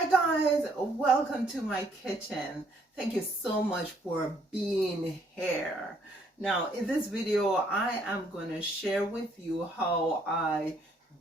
Hi guys, welcome to my kitchen. Thank you so much for being here. Now in this video I am going to share with you how I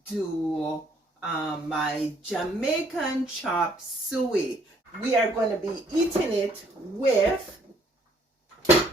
do my Jamaican Chop Suey. We are going to be eating it with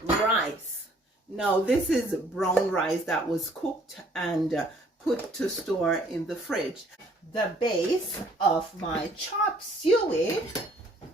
rice. Now this is brown rice that was cooked and put to store in the fridge. The base of my chop suey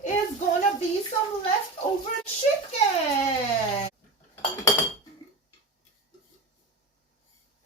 is gonna be some leftover chicken.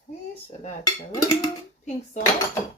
Okay, so that's a little pink salt,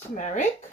turmeric,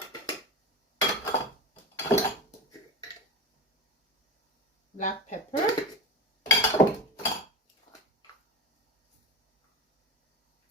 black pepper,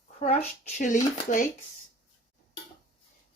crushed chili flakes,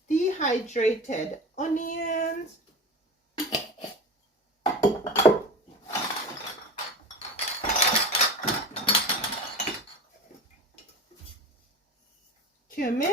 dehydrated onions, cumin,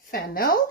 fennel.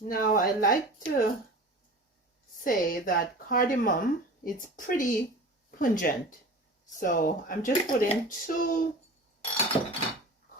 Now I like to say that cardamom, it's pretty pungent, so I'm just putting 2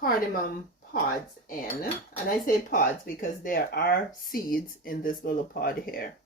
cardamom pods in, and I say pods because there are seeds in this little pod here.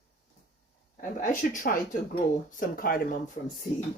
I should try to grow some cardamom from seed.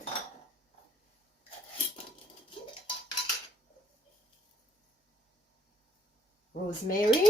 Rosemary,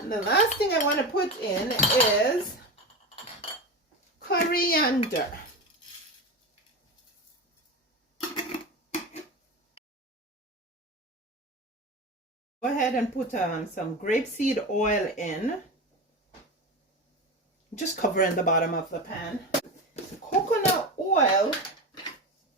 and the last thing I want to put in is coriander. Go ahead and put some grapeseed oil in, just covering the bottom of the pan. Coconut oil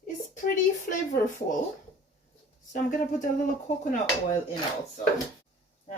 is pretty flavorful, so I'm gonna put a little coconut oil in also.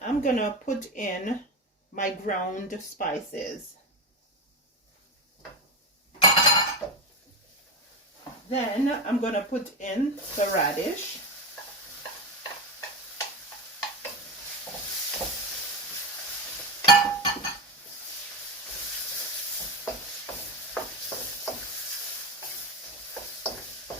I'm gonna put in my ground spices. Then I'm gonna put in the radish.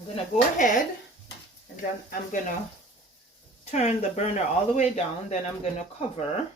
I'm gonna go ahead and then I'm gonna turn the burner all the way down. Then I'm gonna cover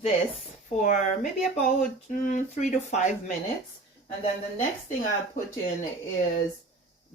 this for maybe about 3 to 5 minutes, and then the next thing I'll put in is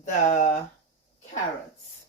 the carrots.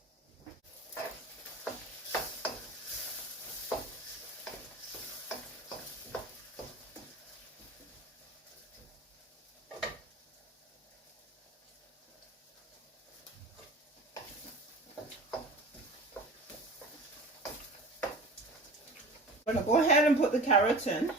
I'm going to go ahead and put the carrots in.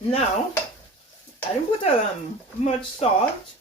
Now, I didn't put much salt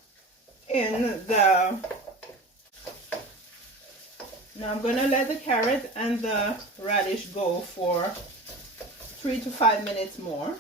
in the... Now I'm going to let the carrot and the radish go for 3 to 5 minutes more.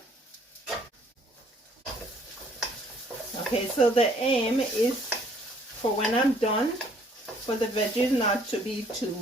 Okay, so the aim is for when I'm done, for the veggies not to be too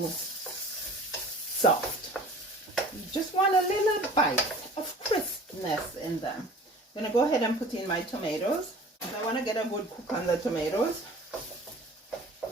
soft. You just want a little bite of crispness in them. I'm gonna go ahead and put in my tomatoes. I want to get a good cook on the tomatoes,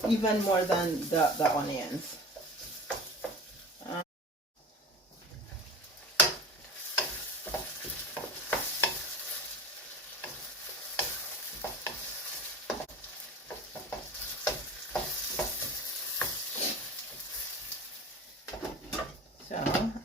even more than the onions.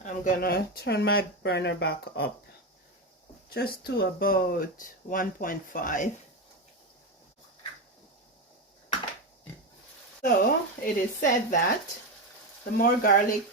I'm gonna turn my burner back up just to about 1.5. So it is said that the more garlic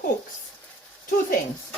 cooks, two things.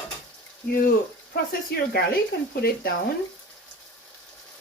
You process your garlic and put it down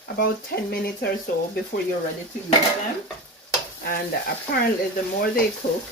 about 10 minutes or so before you're ready to use them. And apparently the more they cook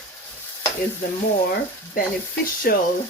is the more beneficial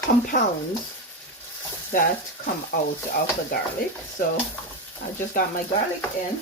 compounds that come out of the garlic. So I just got my garlic in.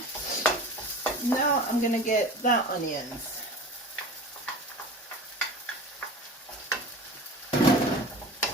Now I'm gonna get the onions.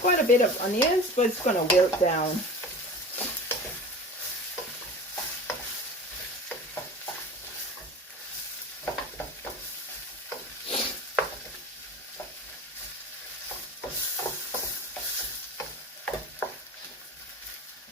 Quite a bit of onions, but it's gonna wilt down.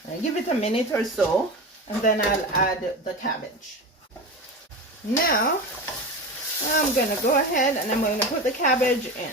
I give it a minute or so, and then I'll add the cabbage. Now I'm gonna go ahead and I'm going to put the cabbage in.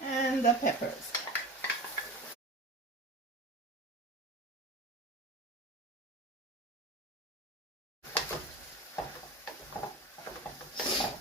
And the peppers.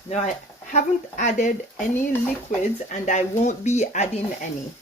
Now I haven't added any liquids and I won't be adding any.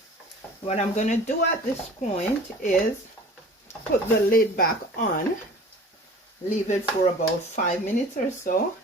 What I'm going to do at this point is put the lid back on, leave it for about 5 minutes or so,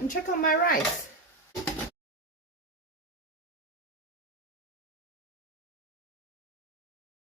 and check on my rice.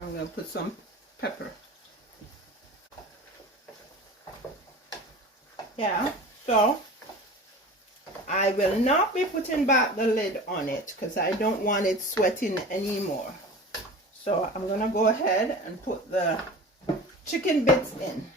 I'm going to put some pepper. Yeah, so I will not be putting back the lid on it because I don't want it sweating anymore. So I'm going to go ahead and put the chicken bits in.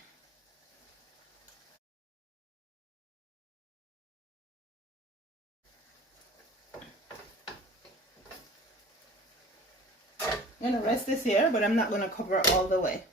I'm going to rest this here, but I'm not going to cover it all the way.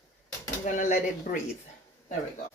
I'm going to let it breathe. There we go.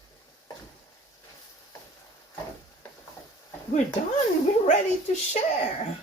We're done. We're ready to share.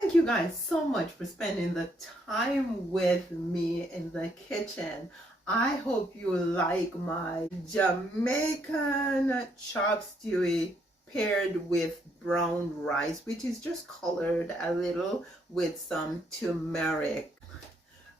Thank you guys so much for spending the time with me in the kitchen. I hope you like my Jamaican Chop Suey paired with brown rice, which is just colored a little with some turmeric.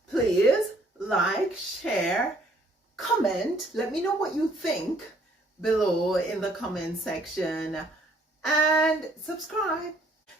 Please like, share, comment, let me know what you think below in the comment section, and subscribe.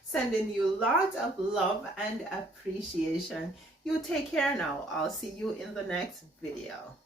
Sending you lots of love and appreciation. You take care now. I'll see you in the next video.